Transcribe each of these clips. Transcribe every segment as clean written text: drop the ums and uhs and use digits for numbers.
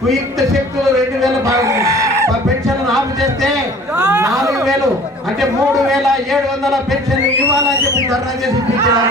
కుయుక్త శక్తులు 2000 పెన్షన్లు ఆపు చేస్తే 4000 అంటే 3700 పెన్షన్లు ఇవ్వాలని చెప్పి ధర్నా చేసి ఇప్పించారు.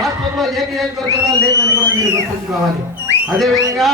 రాష్ట్రంలో ఏ నియోజకవర్గంలో లేదని కూడా మీరు గుర్తుంచుకోవాలి. అదేవిధంగా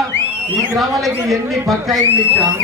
ఈ గ్రామాలకి ఎన్ని బకాయిలు ఇచ్చాం,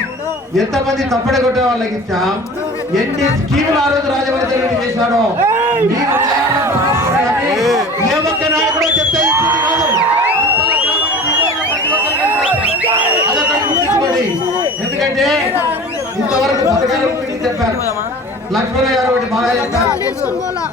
ఎంతమంది తప్పడ కొట్టే వాళ్ళకి ఇచ్చాం, ఎన్ని స్కీములు ఆ రోజు రాజవర్ధన్ రెడ్డి చేశాడో ఏ ఒక్క నాయకుడు చెప్తే ఇచ్చింది కాదు. ఎందుకంటే ఇంతవరకు పథకాల గురించి చెప్పారు. లక్ష్మణ గారు ఒకటి బాగా చెప్పారు,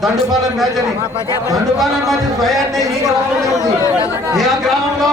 దండుపాలెం బ్యాచ్ అని. దండుపాలెం బ్యాచ్ స్వయాన్ని ఈ గ్రామంలో ఉంది. ఏ గ్రామంలో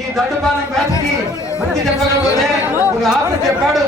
ఈ దండుపాలెం బ్యాచ్ కి బుద్ధి చెప్పకపోతే ఒక ఆఫర్ చెప్పాడు,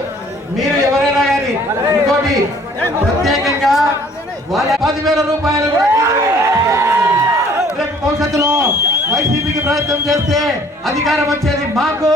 మీరు ఎవరైనా కానీ ఇంకోటి ప్రత్యేకంగా వాళ్ళ 10,000 రూపాయలు కూడా రేపు భవిష్యత్తులో వైసీపీకి ప్రయత్నం చేస్తే అధికారం వచ్చేది మాకు,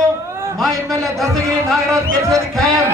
మా ఎమ్మెల్యే దస్తగిరి నాగరాజు గెలిచేది ఖాయం,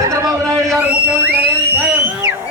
చంద్రబాబు నాయుడు గారు ముఖ్యమంత్రి అయ్యేది ఖాయం.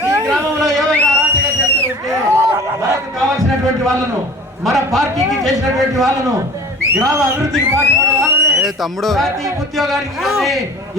ఈ గ్రామంలో ఏవైనా అరాచక శక్తులు ఉంటే మనకు కావాల్సినటువంటి వాళ్ళను, మన పార్టీకి చేసినటువంటి వాళ్ళను, గ్రామ అభివృద్ధికి పాటుపడే వాళ్ళని, ప్రతి ఉద్యోగానికి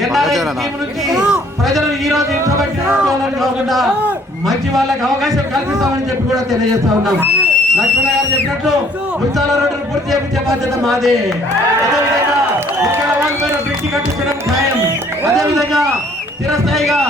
ఎన్ఆర్ఐ స్కీమ్ నుంచి ప్రజలను ఈ రోజు కాకుండా మంచి వాళ్ళకి అవకాశం కల్పిస్తామని చెప్పి కూడా తెలియజేస్తా ఉన్నాం. లక్ష్మణ గారు చెప్పినట్లు ముత్తాల రోడ్డును పూర్తి చేయించే బాధ్యత మాదే. అదేవిధంగా బ్రిడ్జి కట్టించడం ఖాయం. అదేవిధంగా చిరస్థాయిగా,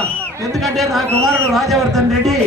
ఎందుకంటే నా కుమారుడు రాజవర్ధన్ రెడ్డి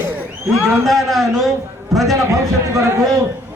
ఈ గ్రంథాలయాలు ప్రజల భవిష్యత్తు కొరకు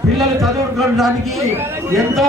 పిల్లలు చదువుకోవడానికి ఎంతో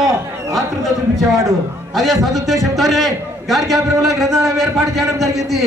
ఆతృత చూపించేవాడు. అదే సదుద్దేశంతోనే గార్గ్యాపురంలో గ్రంథాలయం ఏర్పాటు చేయడం జరిగింది.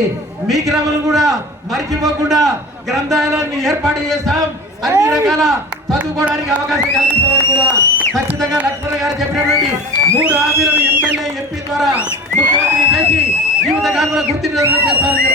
మీ గ్రామంలో కూడా మర్చిపోకుండా గ్రంథాలయాన్ని ఏర్పాటు చేస్తాం, అన్ని రకాల చదువుకోవడానికి అవకాశం కల్పిస్తామని కూడా ఖచ్చితంగా లక్ష్మణ గారు చెప్పినటువంటి 3 హామీలను ఎమ్మెల్యే ఎంపీ ద్వారా ముఖ్యమంత్రి చేసి జీవితకాలంలో గుర్తింపు చేస్తామని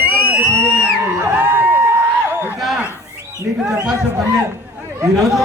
ఇంకా మీకు చెప్పాల్సిన పని లేదు. ఈరోజు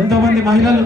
ఎంతో మంది మహిళలు,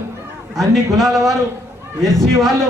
అన్ని కులాల వారు, ఎస్సీ వాళ్ళు,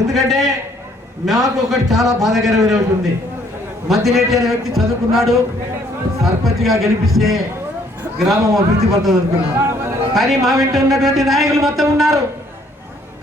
ఎందుకంటే నాకు ఒకటి చాలా బాధాకరమైన విషయం ఉంది. మద్దిరెడ్డి అనే వ్యక్తి చదువుకున్నాడు, సర్పంచ్గా గెలిపిస్తే గ్రామం అభివృద్ధి పడుతుంది అనుకున్నాను. కానీ మా వెంట ఉన్నటువంటి నాయకులు మొత్తం ఉన్నారు.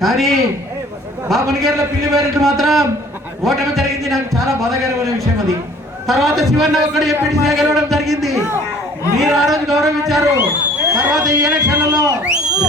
కానీ బాబునిగేర్ల పిల్లి పేరెంట్ మాత్రం ఓటమి జరిగింది. నాకు చాలా బాధాకరమైన విషయం అది. తర్వాత శివన్న ఒక్కడు ఎంపీటీసీగా గెలవడం జరిగింది. మీరు ఆ రోజు గౌరవించారు. తర్వాత ఈ ఎలక్షన్లలో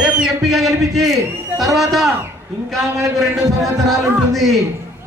రేపు ఎంపీగా గెలిపించి తర్వాత ఇంకా మనకు 2 సంవత్సరాలు ఉంటుంది.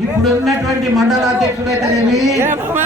ఇప్పుడు ఉన్నటువంటి మండల అధ్యక్షుడైతేనేమి,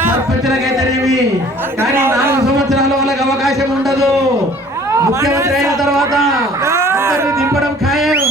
సర్పంచులకైతేనేమి, కానీ 4 సంవత్సరాల వాళ్ళకి అవకాశం ఉండదు. ముఖ్యమంత్రి అయిన తర్వాత అందరూ దింపడం ఖాయం.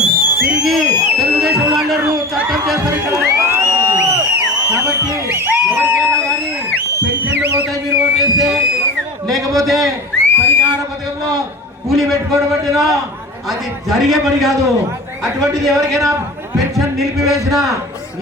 తిరిగి తెలుగుదేశం అందరూ చట్టం చేస్తారు ఇక్కడ. కాబట్టి ఎవరికైనా కానీ పెన్షన్లు పోతాయి మీరు ఓటేస్తే, లేకపోతే పరిహార పథకంలో కూలి పెట్టుకోవడం పట్టినా అది జరిగే పని కాదు. అటువంటిది ఎవరికైనా పెన్షన్ నిలిపివేసినా,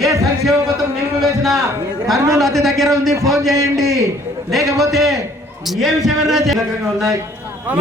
ఏ సంక్షేమ పథకం నిలిపివేసినా కర్నూలు అతి దగ్గర ఉంది, ఫోన్ చేయండి. లేకపోతే ఏ విషయమైనా ఉన్నాయి,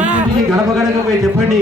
ఇంటికి గడప గడప పోయి చెప్పండి.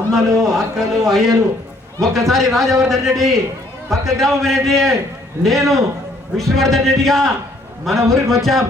అమ్మలు, అక్కలు, అయ్యలు, ఒక్కసారి రాజవర్ధన్ రెడ్డి పక్క గ్రామం రెడ్డి, నేను విష్ణువర్ధన్ రెడ్డిగా మన ఊరికి వచ్చాం.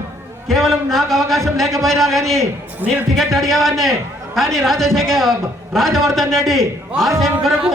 కేవలం నాకు అవకాశం లేకపోయినా కానీ నేను టికెట్ అడిగేవాడిని. కానీ రాజవర్ధన్ రెడ్డి ఆశయం కొరకు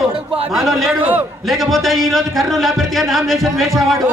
మాలో లేడు, లేకపోతే ఈ రోజు కర్నూలు అభ్యర్థిగా నామినేషన్ వేసేవాడు.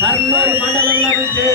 కర్నూలు మండలంలో నుంచి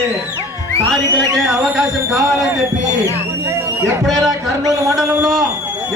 స్థానికులకే అవకాశం కావాలని చెప్పి ఎప్పుడైనా కర్నూలు మండలంలో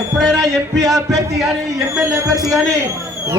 ఎప్పుడైనా ఎంపీ అభ్యర్థి కానీ ఎమ్మెల్యే అభ్యర్థి కానీ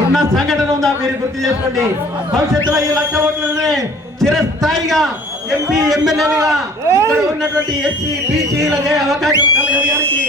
ఉన్న సంఘటన ఉందా మీరు గుర్తు చేసుకోండి. భవిష్యత్తులో ఈ 1,00,000 ఓట్లనే చిరస్థాయిగా ఎంపీ ఎమ్మెల్యేలుగా ఇక్కడ ఉన్నటువంటి ఎస్సీ బీసీలకే అవకాశం కలగడానికి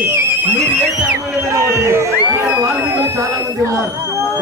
మీరు చేసే అమూల్యమైన ఓటు. ఇక్కడ వాల్మీకులు చాలా మంది ఉన్నారు.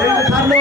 2 సార్లు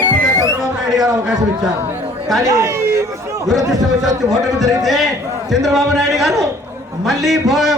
ఎంపీగా చంద్రబాబు నాయుడు గారు అవకాశం ఇచ్చారు. కానీ దురదృష్టవశాత్తు ఓటమి జరిగితే చంద్రబాబు నాయుడు గారు మళ్ళీ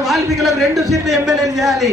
వాల్మీకులకు 2 సీట్లు ఎమ్మెల్యేలు చేయాలి,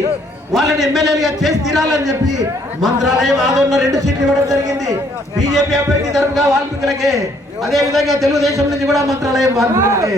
వాళ్ళని ఎమ్మెల్యేలుగా చేసి తీరాలని చెప్పి మంత్రాలయం ఆదరణ 2 సీట్లు ఇవ్వడం జరిగింది. బీజేపీ అభ్యర్థి తరఫుగా వాల్మీకులకే, అదే విధంగా తెలుగుదేశం నుంచి కూడా మంత్రాలయం వాల్మీకులకే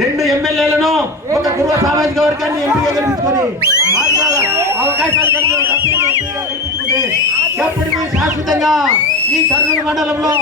2 ఎమ్మెల్యేలను ఒక కుర్వ సామాజిక వర్గాన్ని ఎంపీగా గెలిపించుకొని అవకాశాలు కలిగి గెలిపించుకుంటే ఎప్పటికీ శాశ్వతంగా ఈ కర్నూలు మండలంలో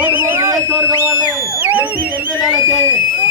3 నియోజకవర్గం వాళ్ళే ఎంపీ ఎమ్మెల్యేలైతే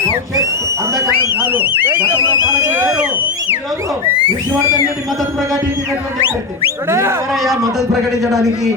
భవిష్యత్ అంధకారం కాదు. గతంలో పాలకులు వేరు, ఈ రోజు విష్ణువర్ధన్ రెడ్డి మద్దతు ప్రకటించినటువంటి మద్దతు ప్రకటించడానికి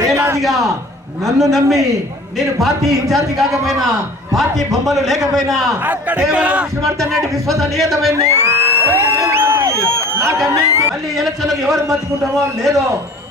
వేలాదిగా నన్ను నమ్మి నేను పార్టీ ఇన్ఛార్జి కాకపోయినా, పార్టీ బొమ్మలు లేకపోయినా, కేవలం విష్ణువర్ధన్ రెడ్డి విశ్వసనీయతమైన మళ్ళీ ఎలక్షన్లకు ఎవరు మర్చుకుంటామో లేదో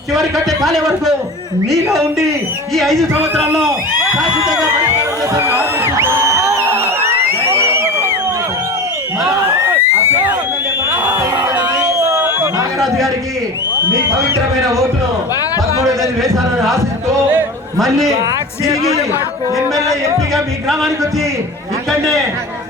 చివరి కట్టే కాలే వరకు మీలో ఉండి ఈ 5 సంవత్సరాల్లో శాశ్వతంగా పరిష్కారం చేశాను ఆదేశిస్తున్నాను. నాగరాజు గారికి మీ పవిత్రమైన ఓట్లు 13వ తేదీ వేశారని ఆశిస్తూ మళ్ళీ తిరిగి ఎమ్మెల్యే ఎంపీగా మీ గ్రామానికి వచ్చి ఇక్కడనే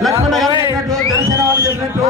లక్ష్మణ గారు చెప్పినట్టు, జనసేన వాళ్ళు చెప్పినట్టు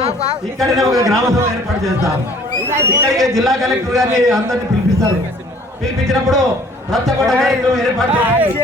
ఇక్కడనే ఒక గ్రామ సభ ఏర్పాటు చేస్తాం. ఇక్కడికి జిల్లా కలెక్టర్ గారిని అందరినీ పిలిపిస్తారు. పిలిపించినప్పుడు రచ్చకొండ కార్యక్రమం ఏర్పాటు చేసి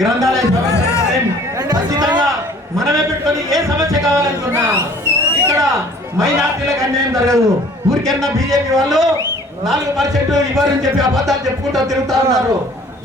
గ్రంథాలయ ఖచ్చితంగా మనమే పెట్టుకొని ఏ సమస్య కావాలనుకున్నా ఇక్కడ మైనార్టీలకు అన్యాయం జరగదు. ఊరికన్నా బీజేపీ వాళ్ళు 4% ఇవ్వరని చెప్పి అబద్ధాలు చెప్పుకుంటూ తిరుగుతా ఉన్నారు.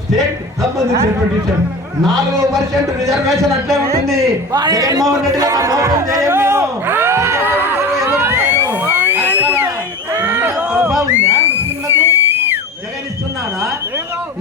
స్టేట్ సంబంధించినటువంటి విషయం 4% రిజర్వేషన్ అట్లే ఉంటుంది. జగన్మోహన్ రెడ్డి గారు మోసం చేయం మేము. ముస్లింలకు జగన్ ఇస్తున్నాడా?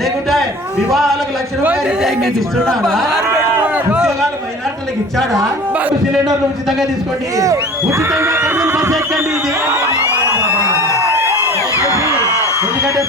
లేకుంటే వివాహాలకు 1,00,000 రూపాయలు ఇస్తున్నాడా? ఉద్యోగాలు మైనార్టీలకు ఇచ్చాడా? సిలిండర్లు ఉచితంగా తీసుకోండి, ఉచితంగా కర్నూలు బస్సు ఎక్కండి. ఎందుకంటే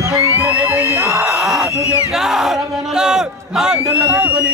పెట్టుకొని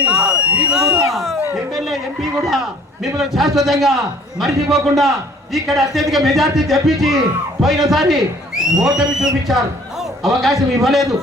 ఎమ్మెల్యే ఎంపీ కూడా మిమ్మల్ని శాశ్వతంగా మరిచిపోకుండా ఇక్కడ అత్యధిక మెజార్టీ తెప్పించి పోయినసారి ఓటమి చూపించారు, అవకాశం ఇవ్వలేదు.